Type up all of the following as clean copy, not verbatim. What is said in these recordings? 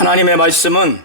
하나님의 말씀은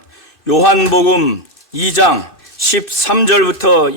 요한복음 2장 13절부터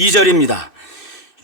22절입니다.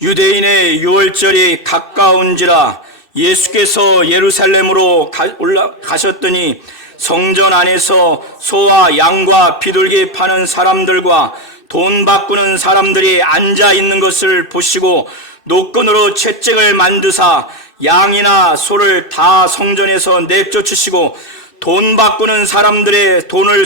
유대인의 유월절이 가까운지라 예수께서 예루살렘으로 올라가셨더니 성전 안에서 소와 양과 비둘기 파는 사람들과 돈 바꾸는 사람들이 앉아 있는 것을 보시고 노끈으로 채찍을 만드사 양이나 소를 다 성전에서 내쫓으시고 돈 바꾸는 사람들의 돈을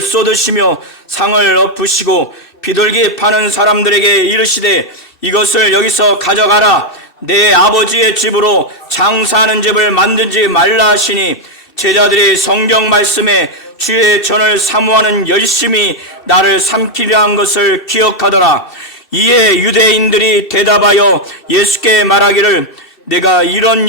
쏟으시며 상을 엎으시고 비둘기 파는 사람들에게 이르시되 이것을 여기서 가져가라. 내 아버지의 집으로 장사하는 집을 만들지 말라 하시니 제자들이 성경 말씀에 주의 전을 사모하는 열심히 나를 삼키려 한 것을 기억하더라. 이에 유대인들이 대답하여 예수께 말하기를 내가 이런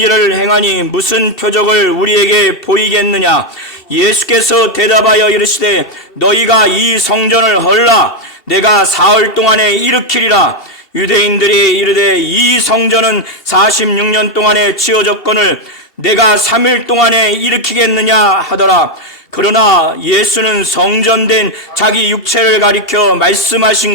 일을 행하니 무슨 표적을 우리에게 보이겠느냐. 예수께서 대답하여 이르시되 너희가 이 성전을 헐라. 내가 사흘 동안에 일으키리라. 유대인들이 이르되 이 성전은 46년 동안에 지어졌거늘 내가 3일 동안에 일으키겠느냐 하더라. 그러나 예수는 성전된 자기 육체를 가리켜 말씀하신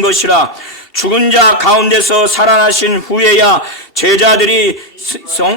것이라. 죽은 자 가운데서 살아나신 후에야 제자들이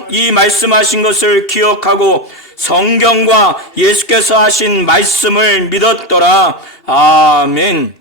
이 말씀하신 것을 기억하고 성경과 예수께서 하신 말씀을 믿었더라. 아멘.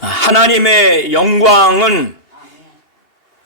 하나님의 영광은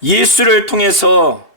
예수를 통해서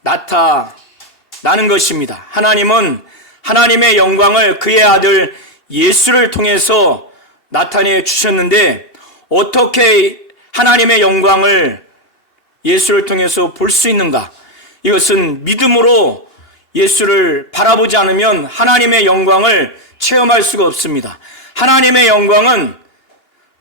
나타나는 것입니다. 하나님은 하나님의 영광을 그의 아들 예수를 통해서 나타내 주셨는데 어떻게 하나님의 영광을 예수를 통해서 볼 수 있는가? 이것은 믿음으로 예수를 바라보지 않으면 하나님의 영광을 체험할 수가 없습니다. 하나님의 영광은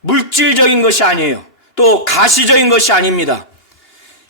물질적인 것이 아니에요. 또 가시적인 것이 아닙니다.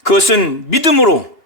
그것은 믿음으로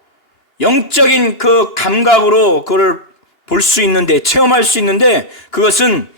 영적인 그 감각으로 그걸 볼 수 있는데 체험할 수 있는데 그것은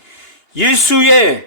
예수의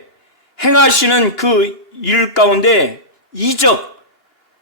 행하시는 그 일 가운데 이적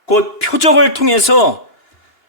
곧 표적을 통해서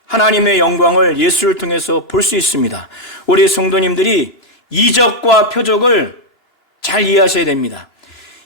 하나님의 영광을 예수를 통해서 볼 수 있습니다. 우리 성도님들이 이적과 표적을 잘 이해하셔야 됩니다.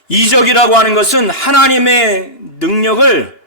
이적이라고 하는 것은 하나님의 능력을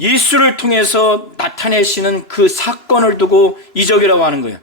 예수를 통해서 나타내시는 그 사건을 두고 이적이라고 하는 거예요.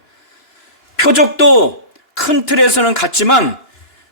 표적도 큰 틀에서는 같지만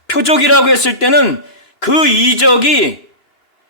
표적이라고 했을 때는 그 이적이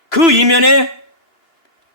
그 이면에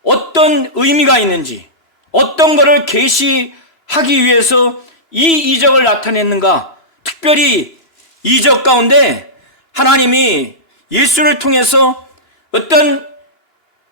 어떤 의미가 있는지 어떤 것을 계시하기 위해서 이 이적을 나타냈는가. 특별히 이적 가운데 하나님이 예수를 통해서 어떤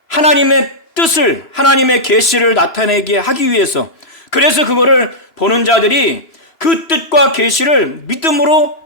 하나님의 뜻을 하나님의 계시를 나타내게 하기 위해서 그래서 그거를 보는 자들이 그 뜻과 계시를 믿음으로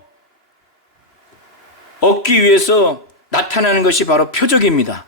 얻기 위해서 나타나는 것이 바로 표적입니다.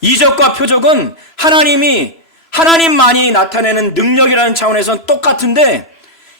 이적과 표적은 하나님만이 나타내는 능력이라는 차원에서는 똑같은데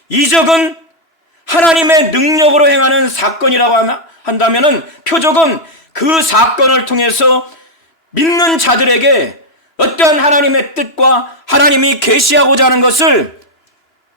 이적은 하나님의 능력으로 행하는 사건이라고 한다면 표적은 그 사건을 통해서 믿는 자들에게 어떠한 하나님의 뜻과 하나님이 계시하고자 하는 것을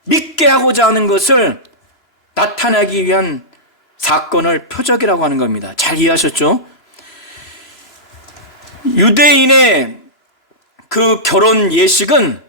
믿게 하고자 하는 것을 나타내기 위한 사건을 표적이라고 하는 겁니다. 잘 이해하셨죠? 유대인의 그 결혼 예식은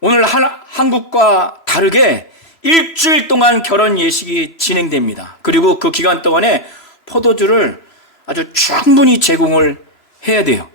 오늘 한국과 다르게 일주일 동안 결혼 예식이 진행됩니다. 그리고 그 기간 동안에 포도주를 아주 충분히 제공을 해야 돼요.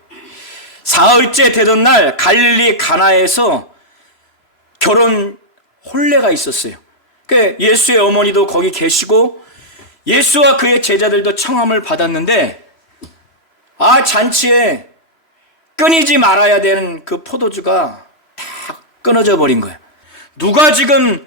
사흘째 되던 날 갈릴리 가나에서 결혼 혼례가 있었어요. 그러니까 예수의 어머니도 거기 계시고 예수와 그의 제자들도 청함을 받았는데 잔치에 끊이지 말아야 되는 그 포도주가 다 끊어져 버린 거예요. 누가 지금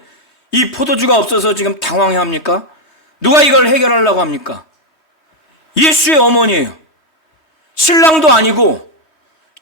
이 포도주가 없어서 지금 당황해합니까? 누가 이걸 해결하려고 합니까? 예수의 어머니예요. 신랑도 아니고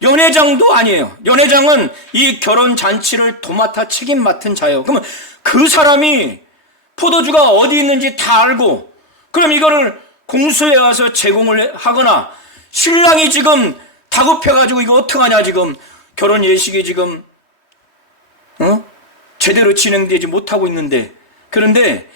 연회장도 아니에요. 연회장은 이 결혼 잔치를 도맡아 책임 맡은 자예요. 그러면 그 사람이 포도주가 어디 있는지 다 알고 그럼 이거를 공수해 와서 제공을 하거나 신랑이 지금 다급해가지고 이거 어떡하냐 지금 결혼 예식이 지금 제대로 진행되지 못하고 있는데 그런데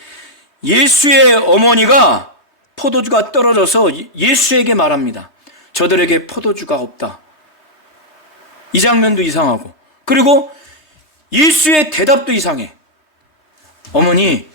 예수의 어머니가 포도주가 떨어져서 예수에게 말합니다. 저들에게 포도주가 없다. 이 장면도 이상하고, 그리고 예수의 대답도 이상해. 어머니,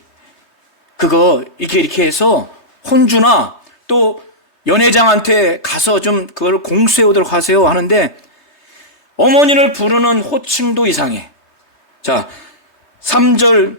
그거 이렇게 해서 혼주나 또 연회장한테 가서 좀 그걸 공수해 오도록 하세요 하는데, 어머니를 부르는 호칭도 이상해. 자, 3절부터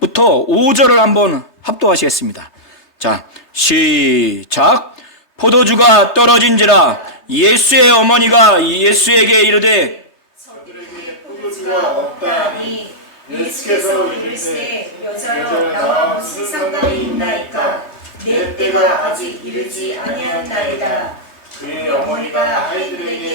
5절을 한번 합독하시겠습니다. 자, 시작. 포도주가 떨어진지라 예수의 어머니가 예수에게 이르되 저들에게 포도주가 없다 하니 예수께서 이르시되 여자여 나와 무슨 상관이 있나이까 내 때가 아직 이르지 아니하였나이다. 그의 어머니가 아이들에게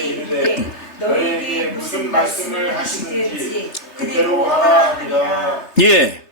이르되 너희에게 무슨 말씀을 하시는지 그대로 하라 하니라. 예,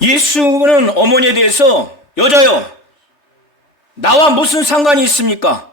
예수는 어머니에 대해서 여자여 나와 무슨 상관이 있습니까?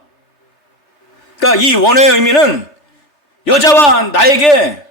그러니까 이 원어의 의미는 여자와 나에게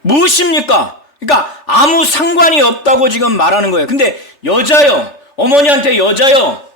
무엇입니까? 그러니까 아무 상관이 없다고 지금 말하는 거예요. 근데 여자여, 어머니한테 여자여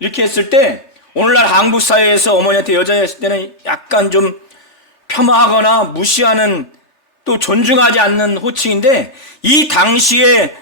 이렇게 했을 때, 오늘날 한국 사회에서 어머니한테 여자여 했을 때는 약간 좀 폄하하거나 무시하는, 또 존중하지 않는 호칭인데, 이 당시에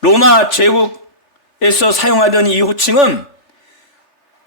로마 제국에서 사용하던 이 호칭은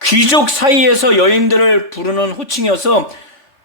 귀족 사이에서 여인들을 부르는 호칭이어서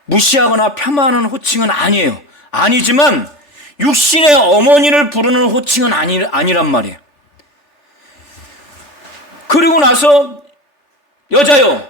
무시하거나 폄하하는 호칭은 아니에요. 아니지만 육신의 어머니를 부르는 호칭은 아니란 말이에요. 그리고 나서 여자요,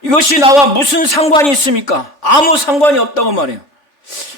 이것이 나와 무슨 상관이 있습니까? 아무 상관이 없다고 말해요.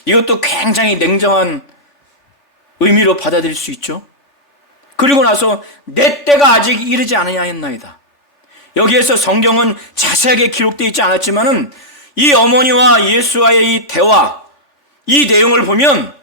이것도 굉장히 냉정한 의미로 받아들일 수 있죠. 그리고 나서 내 때가 아직 이르지 아니하였나이다. 여기에서 성경은 자세하게 기록되어 있지 않았지만은 이 어머니와 예수와의 이 대화, 이 내용을 보면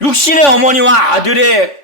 육신의 어머니와 아들의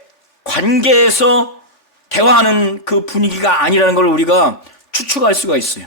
관계에서 대화하는 그 분위기가 아니라는 걸 우리가 추측할 수가 있어요.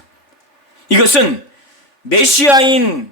이것은 메시아인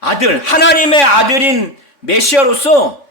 아들, 하나님의 아들인 메시아로서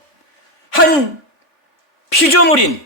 한 피조물인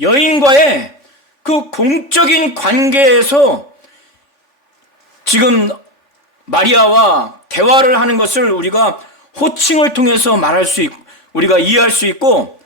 여인과의 그 공적인 관계에서 지금 마리아와 대화를 하는 것을 우리가 호칭을 통해서 말할 수 있고, 우리가 이해할 수 있고,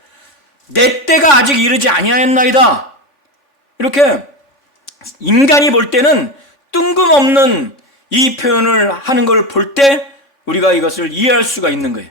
내 때가 아직 이르지 아니하였나이다, 이렇게 인간이 볼 때는 뜬금없는 이 표현을 하는 걸 볼 때 우리가 이것을 이해할 수가 있는 거예요.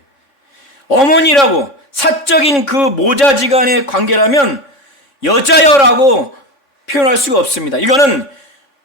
어머니라고 사적인 그 모자지간의 관계라면 여자여라고 표현할 수가 없습니다. 이거는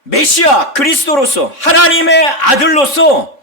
메시아 그리스도로서, 하나님의 아들로서,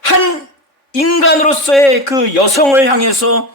한 인간으로서의 그 여성을 향해서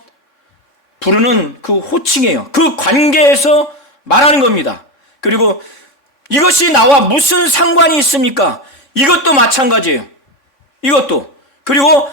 부르는 그 호칭이에요. 그 관계에서 말하는 겁니다. 그리고 이것이 나와 무슨 상관이 있습니까? 이것도 마찬가지예요. 이것도. 그리고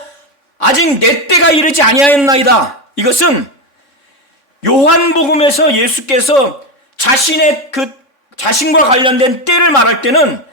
아직 내 때가 이르지 아니하였나이다. 이것은 요한복음에서 예수께서 자신과 관련된 때를 말할 때는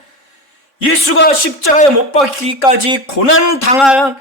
예수가 십자가에 못 박히기까지 고난당하는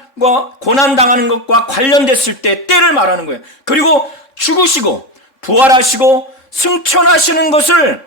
것과 관련됐을 때 때를 말하는 거예요. 그리고 죽으시고 부활하시고 승천하시는 것을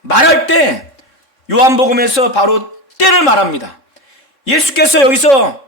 말할 때 요한복음에서 바로 때를 말합니다. 예수께서 여기서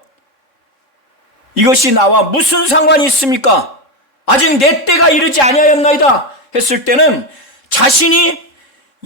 이것이 나와 무슨 상관이 있습니까? 아직 내 때가 이르지 아니하였나이다 했을 때는 자신이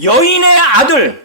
여인의 아들,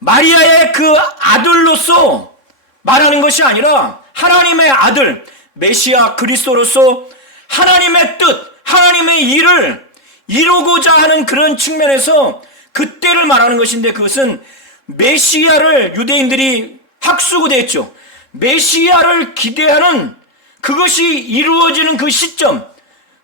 마리아의 그 아들로서 말하는 것이 아니라 하나님의 아들, 메시아 그리스도로서 하나님의 뜻, 하나님의 일을 이루고자 하는 그런 측면에서 그 때를 말하는 것인데, 그것은 메시아를 유대인들이 학수고대했죠. 메시아를 기대하는 그것이 이루어지는 그 시점,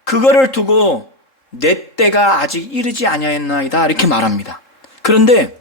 그거를 두고 내 때가 아직 이르지 아니하였나이다 이렇게 말합니다. 그런데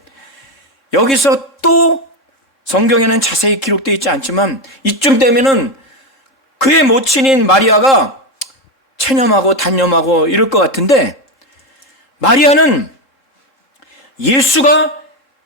여기서 또 성경에는 자세히 기록되어 있지 않지만 이쯤 되면은 그의 모친인 마리아가 체념하고 단념하고 이럴 것 같은데, 마리아는 예수가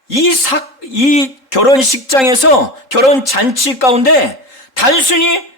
이 결혼식장에서, 결혼잔치 가운데 단순히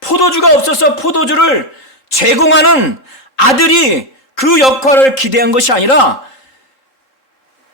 포도주가 없어서 포도주를 제공하는 아들이 그 역할을 기대한 것이 아니라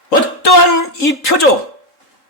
어떠한 이 표적,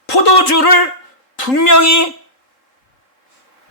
포도주를 분명히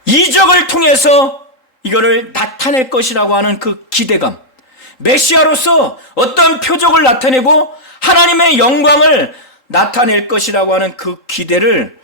이적을 통해서 이거를 나타낼 것이라고 하는 그 기대감, 메시아로서 어떤 표적을 나타내고 하나님의 영광을 나타낼 것이라고 하는 그 기대를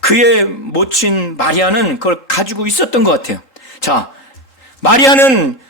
그의 모친 마리아는 그걸 가지고 있었던 것 같아요. 자, 마리아는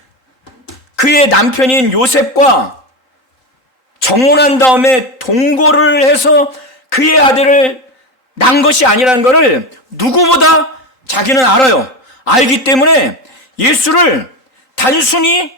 그의 남편인 요셉과 정혼한 다음에 동거를 해서 그의 아들을 낳은 것이 아니라는 것을 누구보다 자기는 알아요. 알기 때문에 예수를 단순히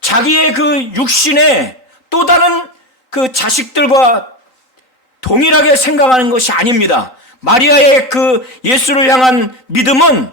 자기의 그 육신의 또 다른 그 자식들과 동일하게 생각하는 것이 아닙니다. 마리아의 그 예수를 향한 믿음은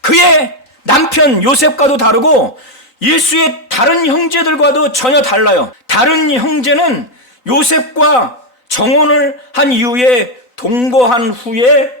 그의 남편 요셉과도 다르고 예수의 다른 형제들과도 전혀 달라요. 다른 형제는 요셉과 정혼을 한 이후에 동거한 후에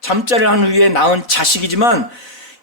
잠자리를 한 후에 낳은 자식이지만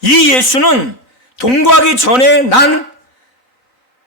이 예수는 동거하기 전에 난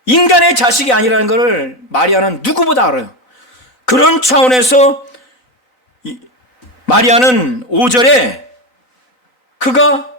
인간의 자식이 아니라는 것을 마리아는 누구보다 알아요. 그런 차원에서 마리아는 5절에 그가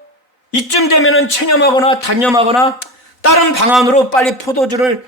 이쯤 되면은 체념하거나 단념하거나 다른 방안으로 빨리 포도주를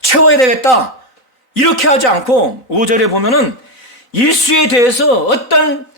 채워야 되겠다 이렇게 하지 않고 5절에 보면은 예수에 대해서 어떤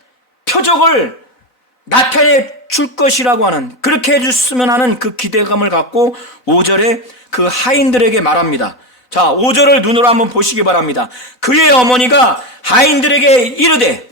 표적을 나타내 줄 것이라고 하는, 그렇게 해줬으면 하는 그 기대감을 갖고 5절에 그 하인들에게 말합니다. 자, 5절을 눈으로 한번 보시기 바랍니다. 그의 어머니가 하인들에게 이르되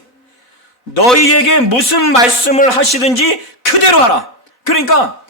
너희에게 무슨 말씀을 하시든지 그대로 하라. 그러니까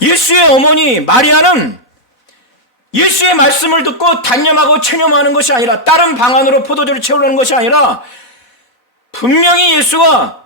예수의 어머니 마리아는 예수의 말씀을 듣고 단념하고 체념하는 것이 아니라 다른 방안으로 포도주를 채우려는 것이 아니라 분명히 예수가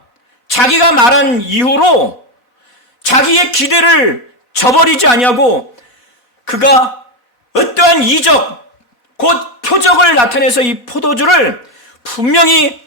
자기가 말한 이후로 자기의 기대를 저버리지 아니하고 그가 어떠한 이적 곧 표적을 나타내서 이 포도주를 분명히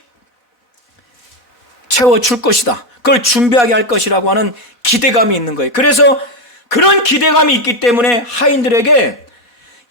채워줄 것이다. 그걸 준비하게 할 것이라고 하는 기대감이 있는 거예요. 그래서 그런 기대감이 있기 때문에 하인들에게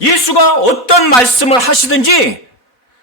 예수가 어떤 말씀을 하시든지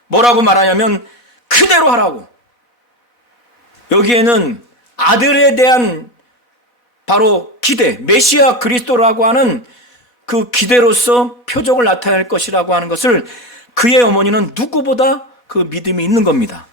뭐라고 말하냐면 그대로 하라고. 여기에는 아들에 대한 바로 기대, 메시아 그리스도라고 하는 그 기대로서 표적을 나타낼 것이라고 하는 것을 그의 어머니는 누구보다 그 믿음이 있는 겁니다.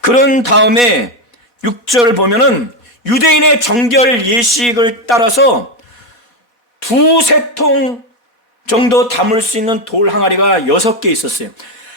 그런 다음에 6절 보면은 유대인의 정결 예식을 따라서 2-3통 정도 담을 수 있는 돌 항아리가 6개 있었어요.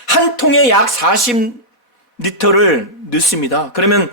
한 통에 약 40리터를 넣습니다. 그러면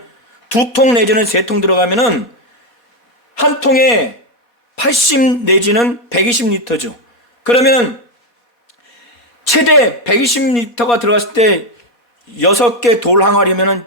2통 내지는 3통 들어가면은 한 통에 80 내지는 120리터죠. 그러면 최대 120리터가 들어갔을 때 6개 돌 항아리면은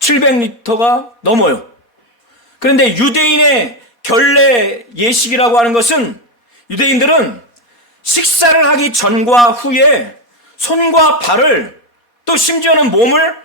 700리터가 넘어요. 그런데 유대인의 결례 예식이라고 하는 것은 유대인들은 식사를 하기 전과 후에 손과 발을 또 심지어는 몸을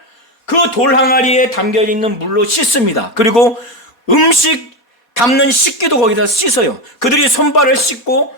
그 돌 항아리에 담겨 있는 물로 씻습니다. 그리고 음식 담는 식기도 거기다 씻어요. 그들이 손발을 씻고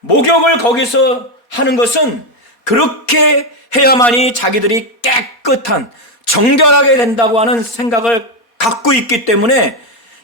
목욕을 거기서 하는 것은 그렇게 해야만이 자기들이 깨끗한 정결하게 된다고 하는 생각을 갖고 있기 때문에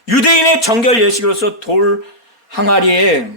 유대인의 정결 예식으로서 돌 항아리에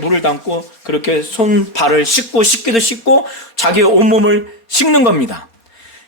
물을 담고 그렇게 손발을 씻고 씻기도 씻고 자기의 온몸을 씻는 겁니다.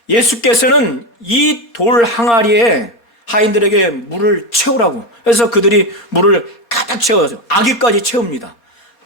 예수께서는 이 돌 항아리에 하인들에게 물을 채우라고 해서 그들이 물을 가득 채워서 아기까지 채웁니다.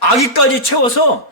아기까지 채워서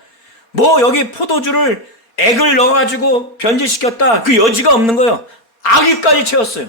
뭐 여기 포도주를 액을 넣어가지고 변질시켰다 그 여지가 없는 거예요. 아기까지 채웠어요.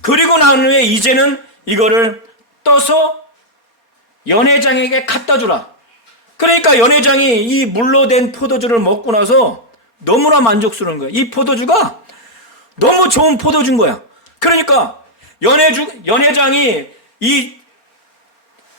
그리고 난 후에 이제는 이거를 떠서 연회장에게 갖다 주라. 그러니까 연회장이 이 물로 된 포도주를 먹고 나서 너무나 만족스러운 거예요. 이 포도주가 너무 좋은 포도주인 거야. 그러니까 연회장이 이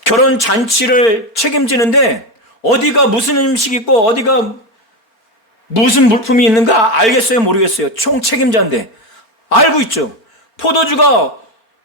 결혼 잔치를 책임지는데 어디가 무슨 음식이 있고 어디가 무슨 물품이 있는가 알겠어요? 모르겠어요? 총 책임자인데 알고 있죠. 포도주가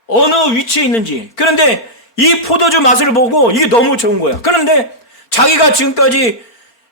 어느 위치에 있는지. 그런데 이 포도주 맛을 보고 이게 너무 좋은 거야. 그런데 자기가 지금까지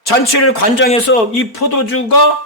잔치를 관장해서 이 포도주가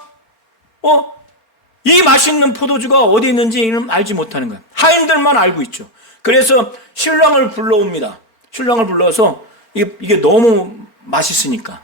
이 맛있는 포도주가 어디 있는지는 알지 못하는 거야. 하인들만 알고 있죠. 그래서 신랑을 불러옵니다. 신랑을 불러서 이게 너무 맛있으니까.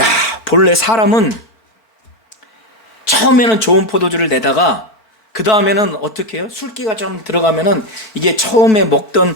야, 본래 사람은 처음에는 좋은 포도주를 내다가 그 다음에는 어떻게 해요? 술기가 좀 들어가면은 이게 처음에 먹던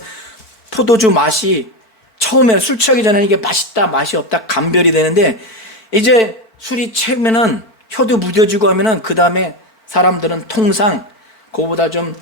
포도주 맛이 처음에 술 취하기 전에는 이게 맛있다 맛이 없다 감별이 되는데 이제 술이 채면은 혀도 무뎌지고 하면은 그 다음에 사람들은 통상 그거보다 좀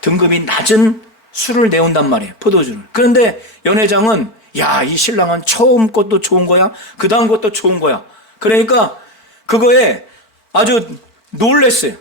등급이 낮은 술을 내온단 말이에요. 포도주를. 그런데 연회장은 야, 이 신랑은 처음 것도 좋은 거야. 그 다음 것도 좋은 거야. 그러니까 그거에 아주 놀랬어요.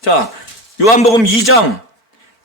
자, 요한복음 2장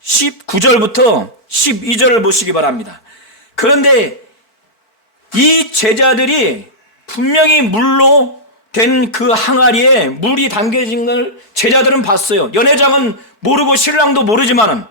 19절부터 12절을 보시기 바랍니다. 그런데 이 제자들이 분명히 물로 된 그 항아리에 물이 담겨진 걸 제자들은 봤어요. 연회장은 모르고 신랑도 모르지만은.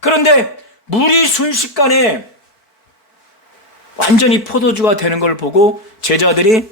그런데 물이 순식간에 완전히 포도주가 되는 걸 보고 제자들이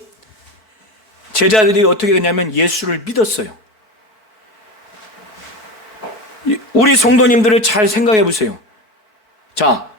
어떻게 했냐면 예수를 믿었어요. 우리 성도님들을 잘 생각해 보세요. 자,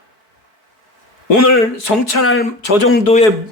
오늘 성찬할 저 정도의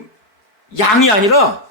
양이 아니라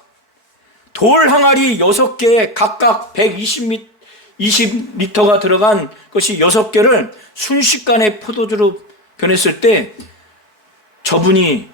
돌 항아리 6개 각각 20리터가 들어간 것이 6개를 순식간에 포도주로 변했을 때 저분이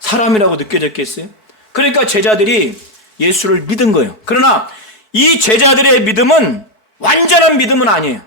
사람이라고 느껴졌겠어요? 그러니까 제자들이 예수를 믿은 거예요. 그러나 이 제자들의 믿음은 완전한 믿음은 아니에요.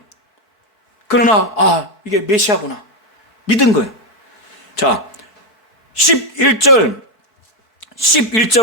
그러나 이게 메시아구나 믿은 거예요. 자, 11절을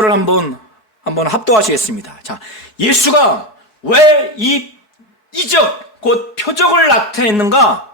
한번 합독하시겠습니다. 자, 예수가 왜 이 이적 곧 표적을 나타냈는가?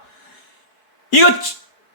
이거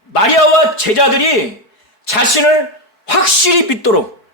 마리아와 제자들이 자신을 확실히 믿도록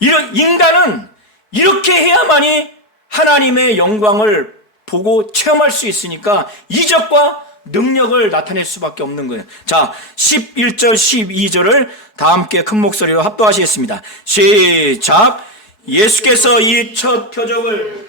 인간은 이렇게 해야만이 하나님의 영광을 보고 체험할 수 있으니까 이적과 능력을 나타낼 수밖에 없는 거예요. 자, 11절 12절을 다 함께 큰 목소리로 합독하시겠습니다. 시작. 예수께서 이 첫 표적을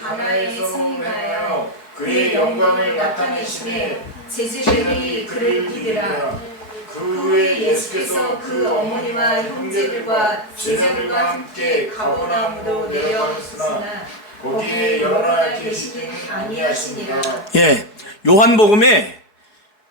가나에 승리하여 그의 영광을 나타내심에 제자들이 그를 믿으라. 그 후에 예수께서 그 어머니와 형제들과 제자들과 함께 가버나움으로 내려오셨으나 거기에 여러 계시지 아니하시니라. 예, 요한복음에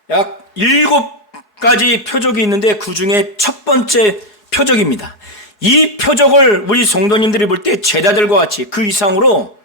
약 7가지 표적이 있는데 그 중에 첫 번째 표적입니다. 이 표적을 우리 성도님들이 볼 때 제자들과 같이 그 이상으로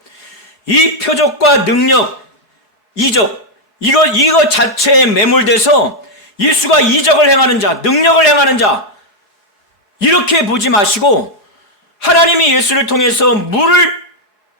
이 표적과 능력, 이적 이거 자체에 매몰돼서 예수가 이적을 행하는 자, 능력을 행하는 자 이렇게 보지 마시고 하나님이 예수를 통해서 물을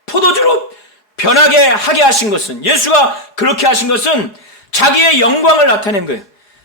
포도주로 변하게 하게 하신 것은 예수가 그렇게 하신 것은 자기의 영광을 나타낸 거예요.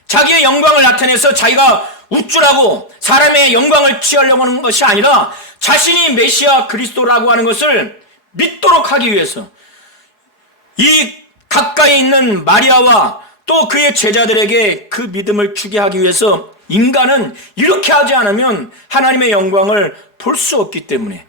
자기의 영광을 나타내서 자기가 우쭐하고 사람의 영광을 취하려고 하는 것이 아니라 자신이 메시아 그리스도라고 하는 것을 믿도록 하기 위해서 이 가까이 있는 마리아와 또 그의 제자들에게 그 믿음을 주게 하기 위해서 인간은 이렇게 하지 않으면 하나님의 영광을 볼 수 없기 때문에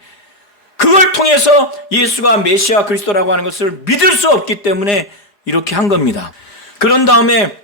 그걸 통해서 예수가 메시아 그리스도라고 하는 것을 믿을 수 없기 때문에 이렇게 한 겁니다. 그런 다음에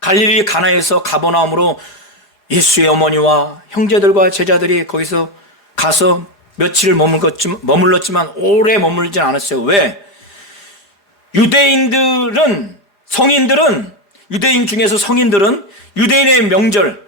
갈릴리 가나에서 가버나움으로 예수의 어머니와 형제들과 제자들이 거기서 가서 며칠을 머물렀지만 오래 머물지 않았어요. 왜? 유대인 중에서 성인들은 유대인의 명절,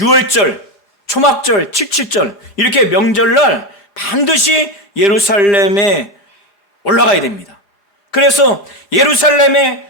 유월절, 초막절, 칠칠절 이렇게 명절날 반드시 예루살렘에 올라가야 됩니다. 그래서 예루살렘에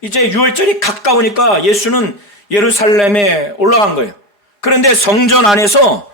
이제 유월절이 가까우니까 예수는 예루살렘에 올라간 거예요. 그런데 성전 안에서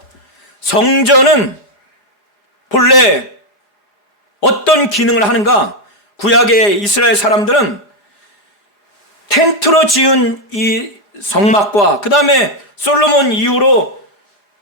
성전은 본래 어떤 기능을 하는가? 구약의 이스라엘 사람들은 텐트로 지은 이 성막과 그 다음에 솔로몬 이후로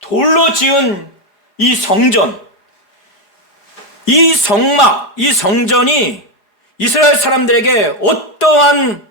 돌로 지은 이 성전, 이 성막, 이 성전이 이스라엘 사람들에게 어떠한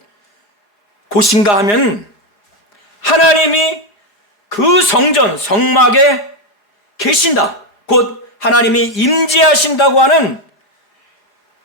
곳인가 하면 하나님이 그 성전, 성막에 계신다. 곧 하나님이 임재하신다고 하는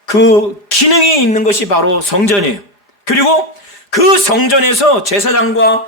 그 기능이 있는 것이 바로 성전이에요. 그리고 그 성전에서 제사장과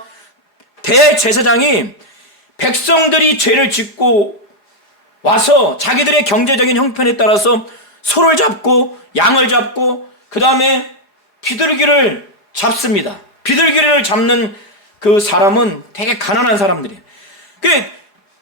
대제사장이 백성들이 죄를 짓고 와서 자기들의 경제적인 형편에 따라서 소를 잡고 양을 잡고 그 다음에 비둘기를 잡습니다. 비둘기를 잡는 그 사람은 되게 가난한 사람들이에요.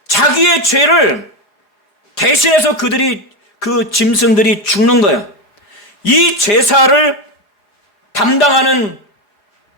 자기의 죄를 대신해서 그 짐승들이 죽는 거예요. 이 제사를 담당하는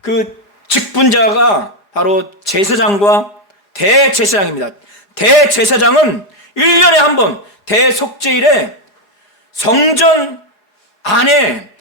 그 직분자가 바로 제사장과 대제사장입니다. 대제사장은 1년에 한 번 대속죄일에 성전 안에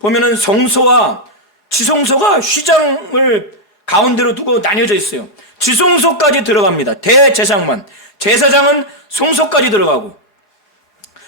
보면은 성소와 지성소가 휘장을 가운데로 두고 나뉘어져 있어요. 지성소까지 들어갑니다. 대제사장만. 제사장은 성소까지 들어가고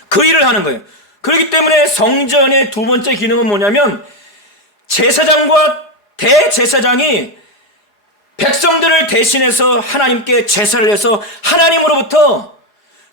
그 일을 하는 거예요. 그렇기 때문에 성전의 두 번째 기능은 뭐냐면 제사장과 대제사장이 백성들을 대신해서 하나님께 제사를 해서 하나님으로부터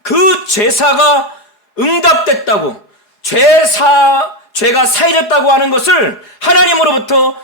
그 제사가 응답됐다고 죄가 사해졌다고 하는 것을 하나님으로부터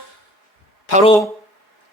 바로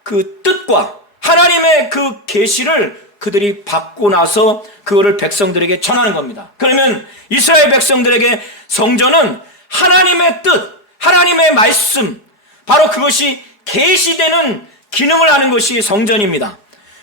그 뜻과 하나님의 그 계시를 그들이 받고 나서 그거를 백성들에게 전하는 겁니다. 그러면 이스라엘 백성들에게 성전은 하나님의 뜻, 하나님의 말씀, 바로 그것이 계시되는 기능을 하는 것이 성전입니다.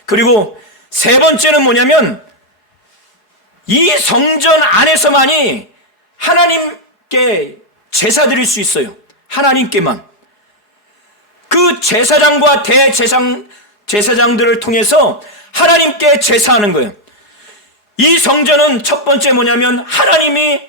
그리고 세 번째는 뭐냐면 이 성전 안에서만이 하나님께 제사 드릴 수 있어요. 하나님께만. 그 제사장과 제사장들을 통해서 하나님께 제사하는 거예요. 이 성전은 첫 번째 뭐냐면 하나님이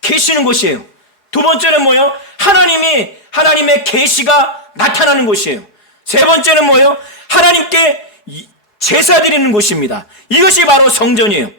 계시는 곳이에요. 두 번째는 뭐예요? 하나님의 계시가 나타나는 곳이에요. 세 번째는 뭐예요? 하나님께 제사 드리는 곳입니다. 이것이 바로 성전이에요.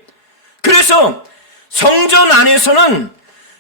그래서 성전 안에서는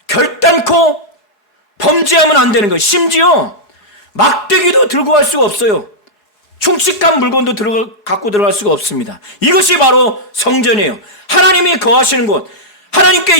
결단코 범죄하면 안 되는 거예요. 심지어 막대기도 들고 갈 수가 없어요. 흉측한 물건도 갖고 들어갈 수가 없습니다. 이것이 바로 성전이에요. 하나님이 거하시는 곳, 하나님께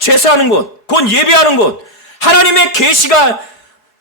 제사하는 곳, 곧 예배하는 곳, 하나님의 계시가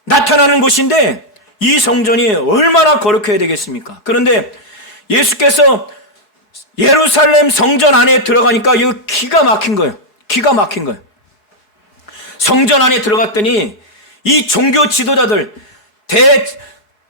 나타나는 곳인데 이 성전이 얼마나 거룩해야 되겠습니까? 그런데 예수께서 예루살렘 성전 안에 들어가니까 이거 기가 막힌 거예요. 기가 막힌 거예요. 성전 안에 들어갔더니 이 종교 지도자들,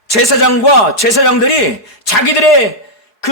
제사장과 제사장들이 자기들의 그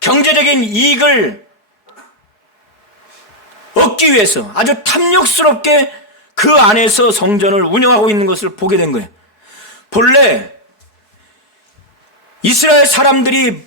경제적인 이익을 얻기 위해서 아주 탐욕스럽게 그 안에서 성전을 운영하고 있는 것을 보게 된 거예요. 본래 이스라엘 사람들이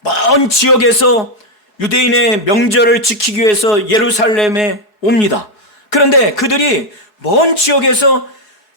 먼 지역에서 유대인의 명절을 지키기 위해서 예루살렘에 옵니다. 그런데 그들이 먼 지역에서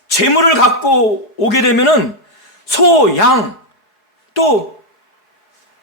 재물을 갖고 오게 되면은 소, 양, 또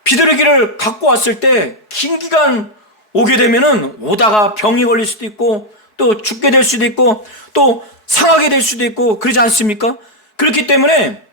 비둘기를 갖고 왔을 때 긴 기간 오게 되면은 오다가 병이 걸릴 수도 있고 또 죽게 될 수도 있고 또 상하게 될 수도 있고 그러지 않습니까? 그렇기 때문에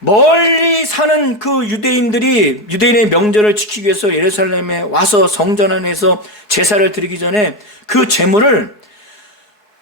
멀리 사는 그 유대인의 명절을 지키기 위해서 예루살렘에 와서 성전 안에서 제사를 드리기 전에 그 제물을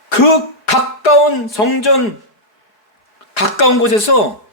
그 가까운 성전 가까운 곳에서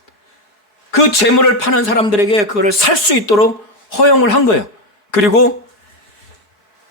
그 제물을 파는 사람들에게 그거를 살 수 있도록 허용을 한 거예요. 그리고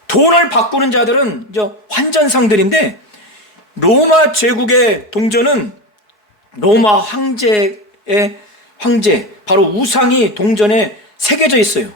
돈을 바꾸는 자들은 이제 환전상들인데 로마 제국의 동전은 로마 황제의 황제, 바로 우상이 동전에 새겨져 있어요.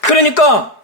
그러니까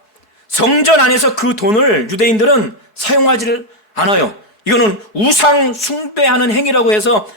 성전 안에서 그 돈을 유대인들은 사용하지를 않아요. 이거는 우상 숭배하는 행위라고 해서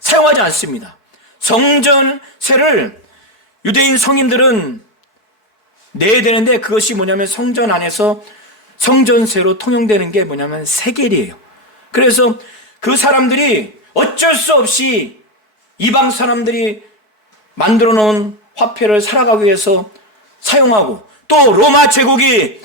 사용하지 않습니다. 성전세를 유대인 성인들은 내야 되는데 그것이 뭐냐면 성전 안에서 성전세로 통용되는 게 뭐냐면 세겔이에요. 그래서 그 사람들이 어쩔 수 없이 이방 사람들이 만들어 놓은 화폐를 살아가기 위해서 사용하고 또 로마 제국이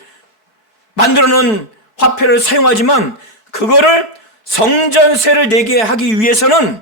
만들어 놓은 화폐를 사용하지만 그거를 성전세를 내게 하기 위해서는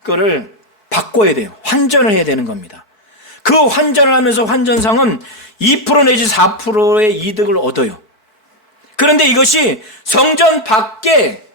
그거를 바꿔야 돼요. 환전을 해야 되는 겁니다. 그 환전을 하면서 환전상은 2% 내지 4%의 이득을 얻어요. 그런데 이것이 성전 밖에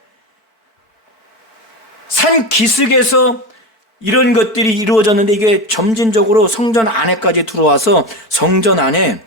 산 기슭에서 이런 것들이 이루어졌는데 이게 점진적으로 성전 안에까지 들어와서 성전 안에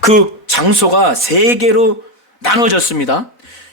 그 장소가 3개로 나눠졌습니다.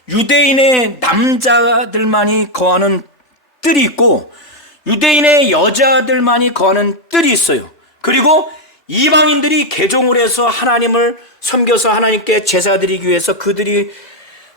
유대인의 남자들만이 거하는 뜰이 있고 유대인의 여자들만이 거하는 뜰이 있어요. 그리고 이방인들이 개종을 해서 하나님을 섬겨서 하나님께 제사 드리기 위해서 그들이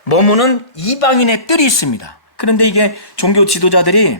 머무는 이방인의 뜰이 있습니다. 그런데 이게 종교 지도자들이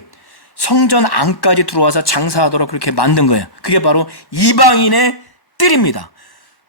성전 안까지 들어와서 장사하도록 그렇게 만든 거예요. 그게 바로 이방인의 뜰입니다.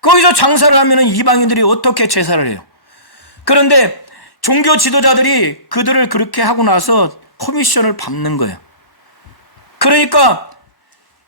거기서 장사를 하면 이방인들이 어떻게 제사를 해요? 그런데 종교 지도자들이 그들을 그렇게 하고 나서 커미션을 밟는 거예요. 그러니까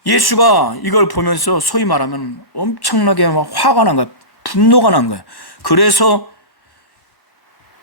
예수가 이걸 보면서 소위 말하면 엄청나게 막 화가 난 거예요. 분노가 난 거예요. 그래서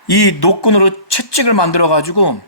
이 노끈으로 채찍을 만들어 가지고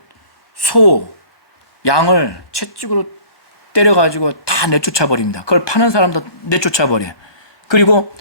소, 양을 채찍으로 때려 가지고 다 내쫓아 버립니다. 그걸 파는 사람도 내쫓아 버려요. 그리고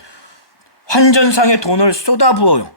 환전상에 돈을 쏟아부어요.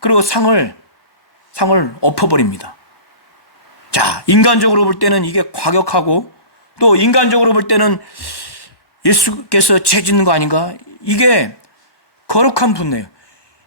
그리고 상을 엎어버립니다. 자, 인간적으로 볼 때는 이게 과격하고 또 인간적으로 볼 때는 예수께서 죄 짓는 거 아닌가? 이게 거룩한 분노예요.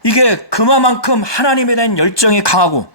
이게 그만큼 하나님에 대한 열정이 강하고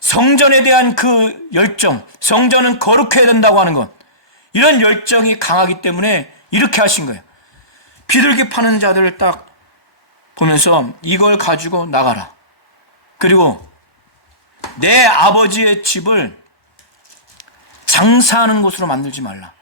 성전에 대한 그 열정, 성전은 거룩해야 된다고 하는 것, 이런 열정이 강하기 때문에 이렇게 하신 거예요. 비둘기 파는 자들을 딱 보면서 이걸 가지고 나가라. 그리고 내 아버지의 집을 장사하는 곳으로 만들지 말라.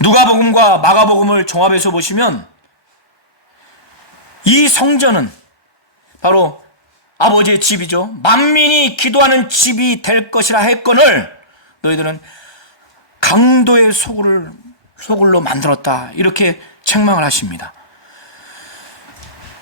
누가복음과 마가복음을 종합해서 보시면 이 성전은 바로 아버지의 집이죠. 만민이 기도하는 집이 될 것이라 했거늘 너희들은 강도의 소굴로 만들었다. 이렇게 책망을 하십니다.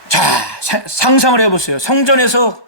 자, 상상을 해보세요. 성전에서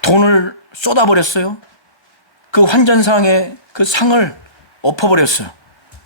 돈을 쏟아버렸어요. 그 환전상의 그 상을 엎어버렸어요.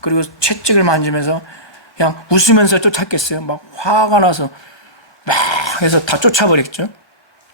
그리고 채찍을 만지면서 그냥 웃으면서 쫓았겠어요. 막 화가 나서 막 해서 다 쫓아버렸죠.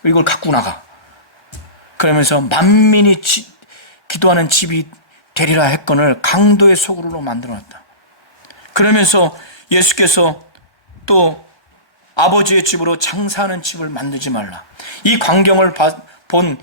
이걸 갖고 나가. 그러면서 만민이 기도하는 집이 되리라 했거늘 강도의 소굴로 만들어놨다. 그러면서 예수께서 또 아버지의 집으로 장사하는 집을 만들지 말라. 이 광경을 본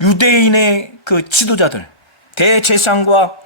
유대인의 그 지도자들, 대제사장과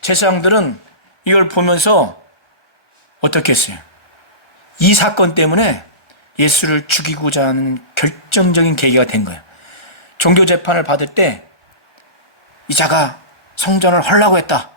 제사장들은 이걸 보면서 어떻게 했어요? 이 사건 때문에 예수를 죽이고자 하는 결정적인 계기가 된 거예요. 종교재판을 받을 때 이 자가 성전을 헐라고 했다.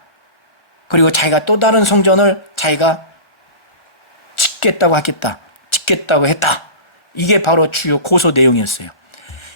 그리고 자기가 또 다른 성전을 자기가 짓겠다고 했다. 이게 바로 주요 고소 내용이었어요.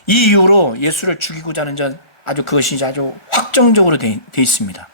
이 이후로 예수를 죽이고자 하는 아주 그것이 아주 확정적으로 돼 있습니다.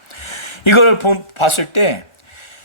이걸 봤을 때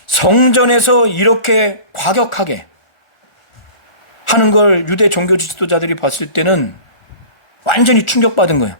성전에서 이렇게 과격하게 하는 걸 유대 종교 지도자들이 봤을 때는 완전히 충격받은 거예요.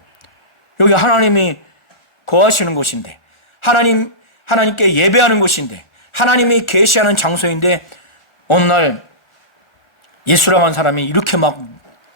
여기 하나님이 거하시는 곳인데, 하나님께 예배하는 곳인데, 하나님이 계시하는 장소인데, 어느 날 예수라고 하는 사람이 이렇게 막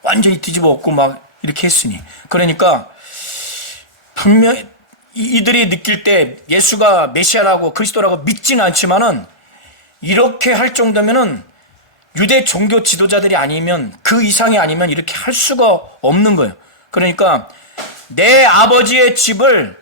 완전히 뒤집어 엎고 막 이렇게 했으니, 그러니까 분명히 이들이 느낄 때 예수가 메시아라고 그리스도라고 믿지는 않지만은 이렇게 할 정도면은 유대 종교 지도자들이 아니면 그 이상이 아니면 이렇게 할 수가 없는 거예요. 그러니까 내 아버지의 집을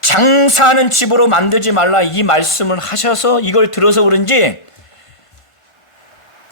장사하는 집으로 만들지 말라 이 말씀을 하셔서 이걸 들어서 그런지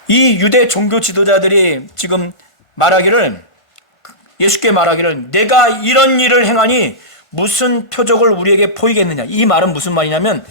이 유대 종교 지도자들이 지금 예수께 말하기를 내가 이런 일을 행하니 무슨 표적을 우리에게 보이겠느냐. 이 말은 무슨 말이냐면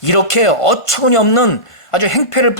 이렇게 어처구니 없는 아주 행패를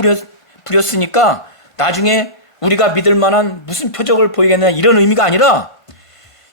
부렸으니까 나중에 우리가 믿을 만한 무슨 표적을 보이겠느냐 이런 의미가 아니라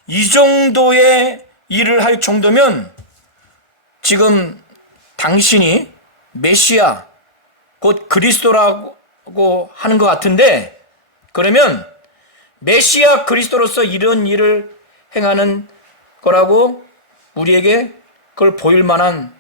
이 정도의 일을 할 정도면 지금 당신이 메시아 곧 그리스도라고 하는 것 같은데 그러면 메시아 그리스도로서 이런 일을 행하는 거라고 우리에게 그걸 보일 만한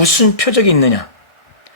무슨 표적이 있느냐.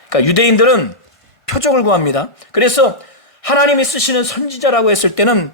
그러니까 유대인들은 표적을 구합니다. 그래서 하나님이 쓰시는 선지자라고 했을 때는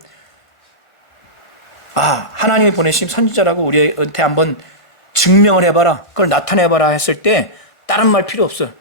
하나님이 보내신 선지자라고 우리한테 한번 증명을 해봐라, 그걸 나타내봐라 했을 때 다른 말 필요 없어요.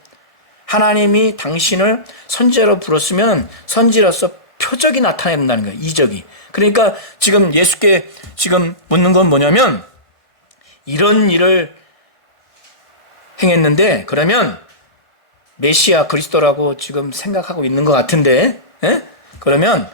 하나님이 당신을 선지자로 불렀으면 선지자로서 표적이 나타낸다는 거예요. 이적이. 그러니까 지금 예수께 지금 묻는 건 뭐냐면 이런 일을 행했는데 그러면 메시아 그리스도라고 지금 생각하고 있는 것 같은데, 그러면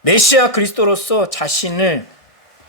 메시아 그리스도로서 자신을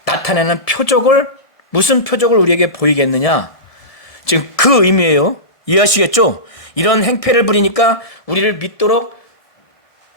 나타내는 표적을, 무슨 표적을 우리에게 보이겠느냐, 지금 그 의미예요. 이해하시겠죠? 이런 행패를 부리니까 우리를 믿도록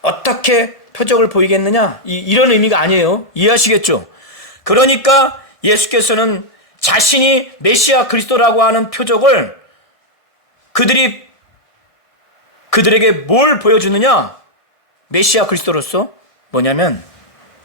어떻게 표적을 보이겠느냐, 이런 의미가 아니에요. 이해하시겠죠? 그러니까 예수께서는 자신이 메시아 그리스도라고 하는 표적을 그들에게 뭘 보여주느냐? 메시아 그리스도로서 뭐냐면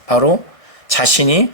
바로 자신이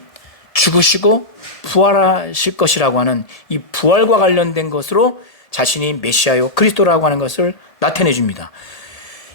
죽으시고 부활하실 것이라고 하는 이 부활과 관련된 것으로 자신이 메시아요 그리스도라고 하는 것을 나타내 줍니다.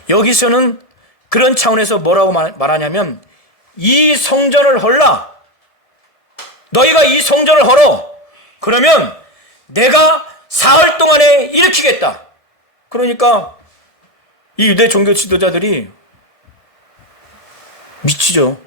여기서는 그런 차원에서 뭐라고 말하냐면 이 성전을 헐라. 너희가 이 성전을 헐어. 그러면 내가 사흘 동안에 일으키겠다. 그러니까 이 유대 종교 지도자들이 미치죠.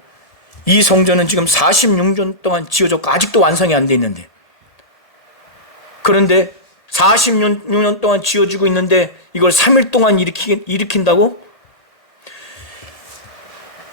이 성전은 지금 46년 동안 지어졌고 아직도 완성이 안 돼 있는데, 그런데 46년 동안 지어지고 있는데 이걸 3일 동안 일으킨다고?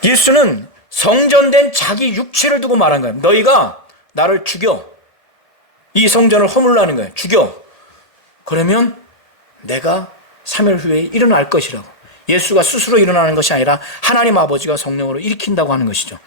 예수는 성전된 자기 육체를 두고 말한 거예요. 너희가 나를 죽여. 이 성전을 허물라는 거예요. 죽여. 그러면 내가 3일 후에 일어날 것이라고. 예수가 스스로 일어나는 것이 아니라 하나님 아버지가 성령으로 일으킨다고 하는 것이죠.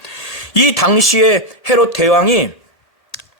이 당시에 헤롯 대왕이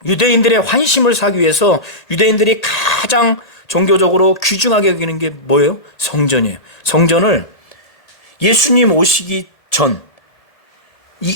유대인들의 환심을 사기 위해서 유대인들이 가장 종교적으로 귀중하게 여기는 게 뭐예요? 성전이에요. 성전을 예수님 오시기 전,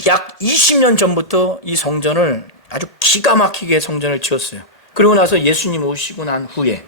약 20년 전부터 이 성전을 아주 기가 막히게 성전을 지었어요. 그리고 나서 예수님 오시고 난 후에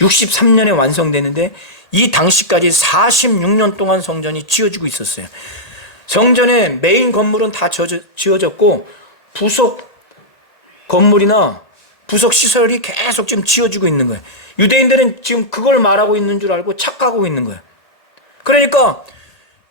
63년에 완성되는데 이 당시까지 46년 동안 성전이 지어지고 있었어요. 성전의 메인 건물은 다 지어졌고 부속 건물이나 부속 시설이 계속 지금 지어지고 있는 거예요. 유대인들은 지금 그걸 말하고 있는 줄 알고 착각하고 있는 거예요. 그러니까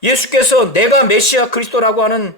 예수께서 내가 메시아 그리스도라고 하는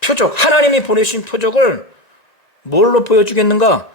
표적, 하나님이 보내신 표적을 뭘로 보여주겠는가?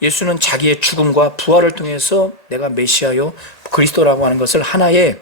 예수는 자기의 죽음과 부활을 통해서 내가 메시아요 그리스도라고 하는 것을 하나의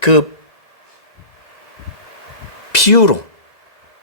그 비유로,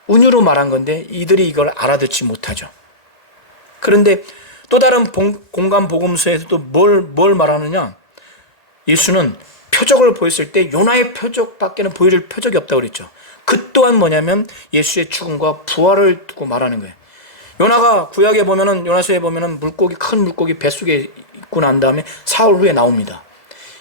은유로 말한 건데 이들이 이걸 알아듣지 못하죠. 그런데 또 다른 공간 복음서에서도 뭘 말하느냐? 예수는 표적을 보였을 때 요나의 표적밖에는 보여줄 표적이 없다고 그랬죠. 그 또한 뭐냐면 예수의 죽음과 부활을 두고 말하는 거예요. 요나가 구약에 보면은, 요나서에 보면은 큰 물고기 뱃속에 있고 난 다음에 사흘 후에 나옵니다.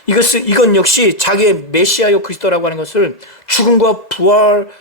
이건 역시 자기의 메시아요 그리스도라고 하는 것을 죽음과 부활을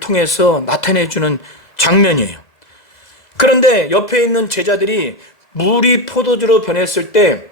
통해서 나타내주는 장면이에요. 그런데 옆에 있는 제자들이 물이 포도주로 변했을 때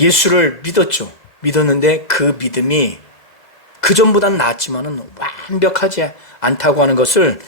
예수를 믿었죠. 믿었는데 그 믿음이 그전보다는 나았지만은 완벽하지 않다고 하는 것을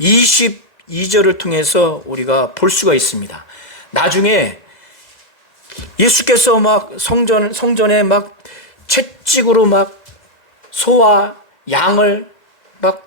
22절을 통해서 우리가 볼 수가 있습니다. 나중에 예수께서 막 성전에 막 채찍으로 막 소와 양을 막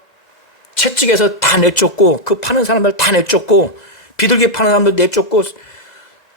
채찍에서 다 내쫓고, 그 파는 사람들 다 내쫓고, 비둘기 파는 사람들 내쫓고,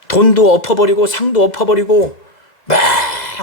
돈도 엎어버리고 상도 엎어버리고 막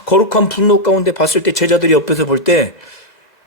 거룩한 분노 가운데 봤을 때 제자들이 옆에서 볼 때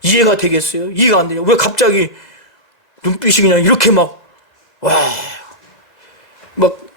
이해가 되겠어요? 이해가 안 되냐? 왜 갑자기 눈빛이 그냥 이렇게 막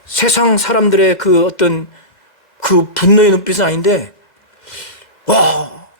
세상 사람들의 그 어떤 그 분노의 눈빛은 아닌데,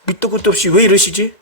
밑도 끝도 없이 왜 이러시지?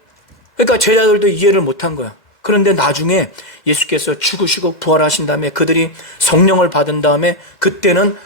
그러니까 제자들도 이해를 못한 거야. 그런데 나중에 예수께서 죽으시고 부활하신 다음에 그들이 성령을 받은 다음에 그때는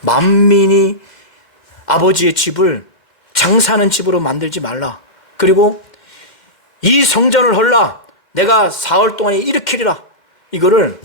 만민이 아버지의 집을 장사하는 집으로 만들지 말라. 그리고 이 성전을 헐라. 내가 사흘 동안에 일으키리라. 이거를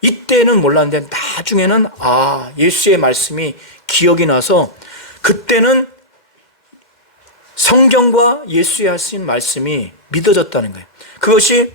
이때는 몰랐는데 나중에는 예수의 말씀이 기억이 나서 그때는 성경과 예수의 하신 말씀이 믿어졌다는 거예요. 그것이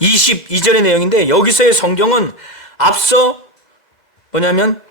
22절의 내용인데, 여기서의 성경은 앞서 뭐냐면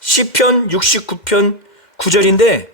시편 69편 9절인데,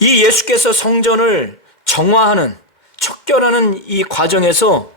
이 예수께서 성전을 정화하는, 척결하는 이 과정에서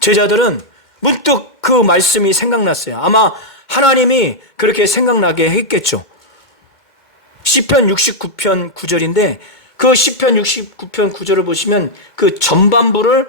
제자들은 문득 그 말씀이 생각났어요. 아마 하나님이 그렇게 생각나게 했겠죠. 시편 69편 9절인데, 그 시편 69편 9절을 보시면 그 전반부를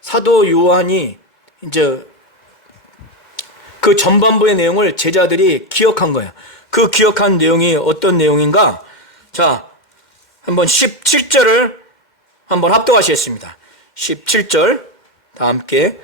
사도 요한이 이제 그 전반부의 내용을 제자들이 기억한 거예요. 그 기억한 내용이 어떤 내용인가? 자, 한번 17절을 한번 합독하시겠습니다. 17절 다 함께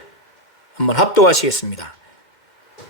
한번 합독하시겠습니다.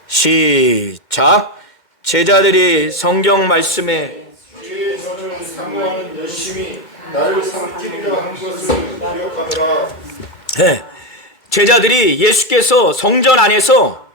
시작. 제자들이 성경 말씀에 주의 전을 사모하는 열심히 나를 삼키리라 한 것을 기억하더라. 네, 제자들이 예수께서 성전 안에서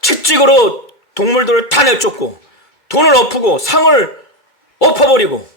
채찍으로 동물들을 다 내쫓고 돈을 엎고 상을 엎어버리고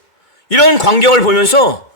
이런 광경을 보면서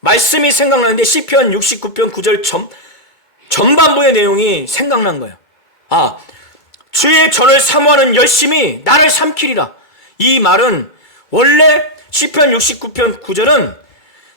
말씀이 생각나는데, 시편 69편 9절 전반부의 내용이 생각난 거예요. 아, 주의 전을 사모하는 열심히 나를 삼키리라. 이 말은 원래 시편 69편 9절은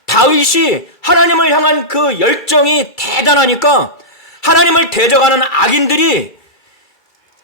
다윗이 하나님을 향한 그 열정이 대단하니까 하나님을 대적하는 악인들이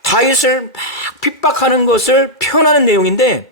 다윗을 막 핍박하는 것을 표현하는 내용인데,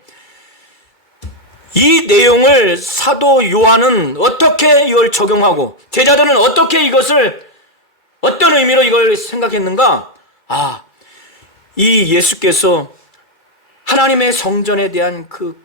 이 내용을 사도 요한은 어떻게 이걸 적용하고 제자들은 어떻게 이것을 어떤 의미로 이걸 생각했는가? 아, 이 예수께서 하나님의 성전에 대한 그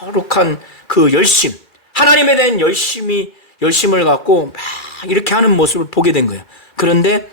거룩한 그 열심, 하나님에 대한 열심을 갖고 막 이렇게 하는 모습을 보게 된 거예요. 그런데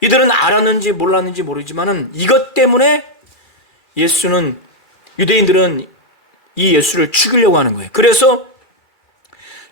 이들은 알았는지 몰랐는지 모르지만은 이것 때문에 유대인들은 이 예수를 죽이려고 하는 거예요. 그래서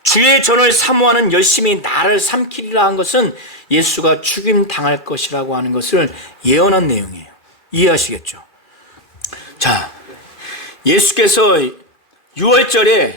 주의 전을 사모하는 열심히 나를 삼키리라 한 것은 예수가 죽임 당할 것이라고 하는 것을 예언한 내용이에요. 이해하시겠죠? 자, 예수께서 6월절에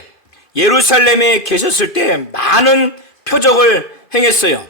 예루살렘에 계셨을 때 많은 표적을 행했어요.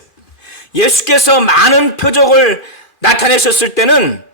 예수께서 많은 표적을 나타내셨을 때는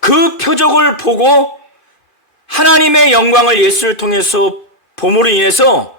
그 표적을 보고 하나님의 영광을 예수를 통해서 봄으로 인해서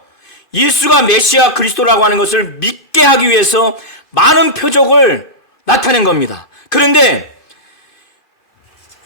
예수가 메시아 그리스도라고 하는 것을 믿게 하기 위해서 많은 표적을 나타낸 겁니다. 그런데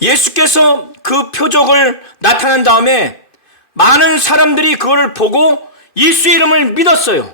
예수께서 그 표적을 나타낸 다음에 많은 사람들이 그걸 보고 예수의 이름을 믿었어요.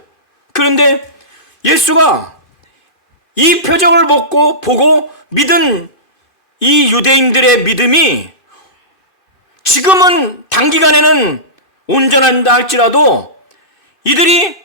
그런데 예수가 이 표적을 보고 믿은 이 유대인들의 믿음이 지금은 단기간에는 온전한다 할지라도 이들이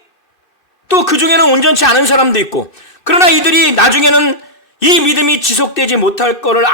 또 그 중에는 온전치 않은 사람도 있고, 그러나 이들이 나중에는 이 믿음이 지속되지 못할 거를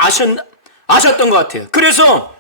아셨던 것 같아요. 그래서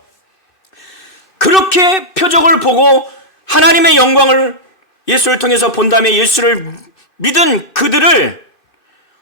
그렇게 표적을 보고 하나님의 영광을 예수를 통해서 본 다음에 예수를 믿은 그들을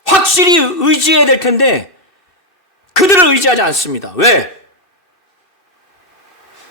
확실히 의지해야 될 텐데 그들을 의지하지 않습니다. 왜?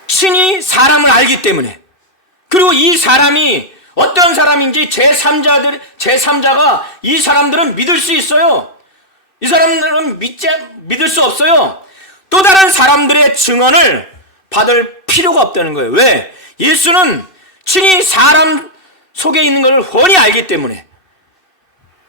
친히 사람을 알기 때문에. 그리고 이 사람이 어떤 사람인지 제3자가 이 사람들은 믿을 수 있어요. 이 사람들은 믿을 수 없어요. 또 다른 사람들의 증언을 받을 필요가 없다는 거예요. 왜? 예수는 친히 사람 속에 있는 걸 훤히 알기 때문에,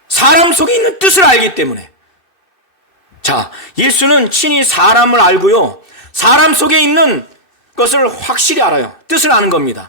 사람 속에 있는 뜻을 알기 때문에. 자, 예수는 친히 사람을 알고요, 사람 속에 있는 것을 확실히 알아요. 뜻을 아는 겁니다.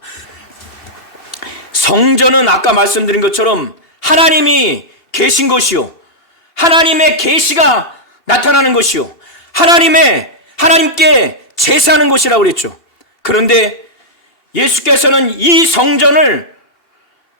성전은 아까 말씀드린 것처럼 하나님이 계신 것이요, 하나님의 계시가 나타나는 것이요, 하나님께 제사하는 곳이라고 그랬죠. 그런데 예수께서는 이 성전을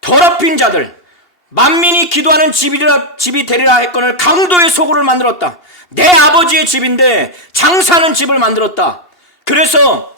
더럽힌 자들, 만민이 기도하는 집이 되리라 했거늘 강도의 소굴을 만들었다. 내 아버지의 집인데 장사하는 집을 만들었다. 그래서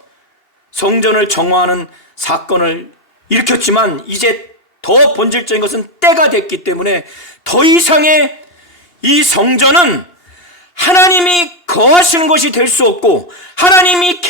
성전을 정화하는 사건을 일으켰지만 이제 더 본질적인 것은 때가 됐기 때문에 더 이상의 이 성전은 하나님이 거하시는 것이 될 수 없고, 하나님이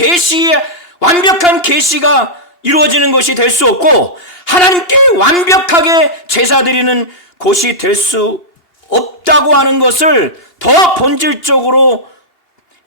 완벽한 계시가 이루어지는 것이 될 수 없고, 하나님께 완벽하게 제사 드리는 곳이 될 수 없다고 하는 것을 더 본질적으로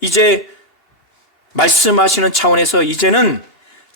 이제 말씀하시는 차원에서 이제는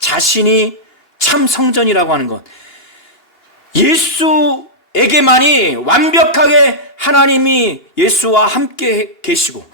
자신이 참 성전이라고 하는 것, 예수에게만이 완벽하게 하나님이 예수와 함께 계시고,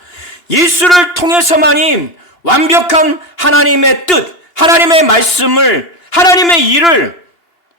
예수를 통해서만이 완벽한 하나님의 뜻, 하나님의 말씀을, 하나님의 일을,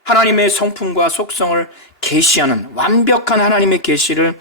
하나님의 성품과 속성을 계시하는 완벽한 하나님의 계시를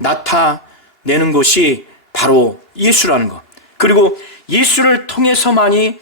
나타내는 것이 바로 예수라는 것. 그리고 예수를 통해서만이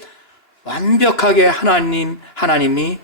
완벽하게 하나님이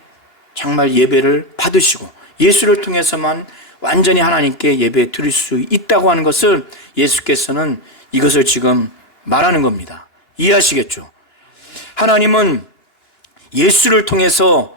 정말 예배를 받으시고, 예수를 통해서만 완전히 하나님께 예배 드릴 수 있다고 하는 것을 예수께서는 이것을 지금 말하는 겁니다. 이해하시겠죠? 하나님은 예수를 통해서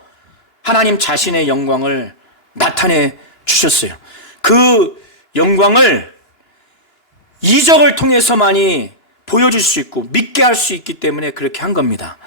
하나님 자신의 영광을 나타내 주셨어요. 그 영광을 이적을 통해서만이 보여줄 수 있고 믿게 할 수 있기 때문에 그렇게 한 겁니다.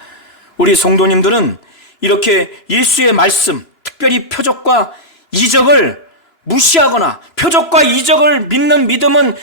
우리 성도님들은 이렇게 예수의 말씀, 특별히 표적과 이적을 무시하거나 표적과 이적을 믿는 믿음은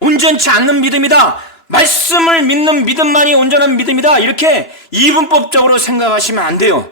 온전치 않는 믿음이다, 말씀을 믿는 믿음만이 온전한 믿음이다, 이렇게 이분법적으로 생각하시면 안 돼요.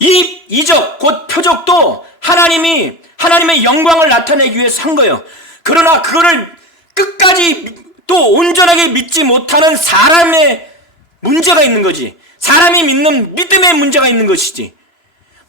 이 이적, 곧 표적도 하나님의 영광을 나타내기 위해서 한 거예요. 그러나 그거를 끝까지 또 온전하게 믿지 못하는 사람의 문제가 있는 거지. 사람이 믿는 믿음의 문제가 있는 것이지.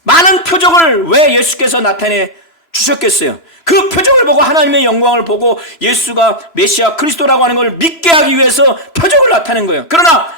많은 표적을 왜 예수께서 나타내 주셨겠어요? 그 표적을 보고, 하나님의 영광을 보고 예수가 메시아 그리스도라고 하는 걸 믿게 하기 위해서 표적을 나타낸 거예요. 그러나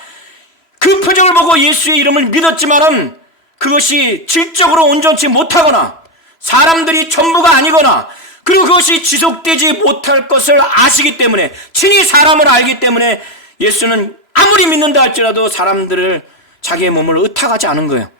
그 표적을 보고 예수의 이름을 믿었지만은 그것이 질적으로 온전치 못하거나 사람들이 전부가 아니거나, 그리고 그것이 지속되지 못할 것을 아시기 때문에, 친히 사람을 알기 때문에 예수는 아무리 믿는다 할지라도 사람들을 자기의 몸을 의탁하지 않은 거예요.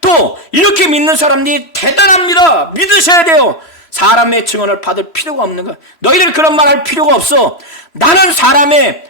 또 이렇게 믿는 사람들이 대단합니다, 믿으셔야 돼요, 사람의 증언을 받을 필요가 없는 거예요. 너희들 그런 말 할 필요가 없어. 나는 사람의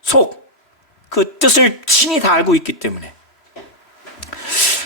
속, 그 뜻을 친히 다 알고 있기 때문에.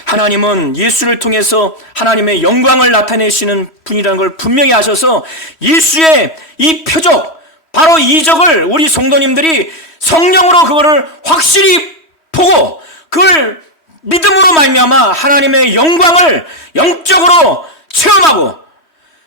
하나님은 예수를 통해서 하나님의 영광을 나타내시는 분이라는 걸 분명히 아셔서 예수의 이 표적, 바로 이적을 우리 성도님들이 성령으로 그거를 확실히 보고 그걸 믿음으로 말미암아 하나님의 영광을 영적으로 체험하고,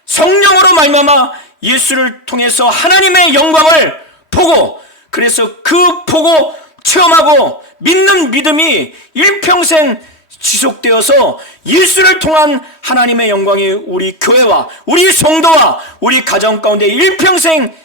성령으로 말미암아 예수를 통해서 하나님의 영광을 보고, 그래서 그 보고 체험하고 믿는 믿음이 일평생 지속되어서 예수를 통한 하나님의 영광이 우리 교회와 우리 성도와 우리 가정 가운데 일평생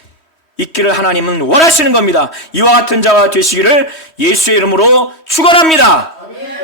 있기를 하나님은 원하시는 겁니다. 이와 같은 자가 되시기를 예수의 이름으로 축원합니다.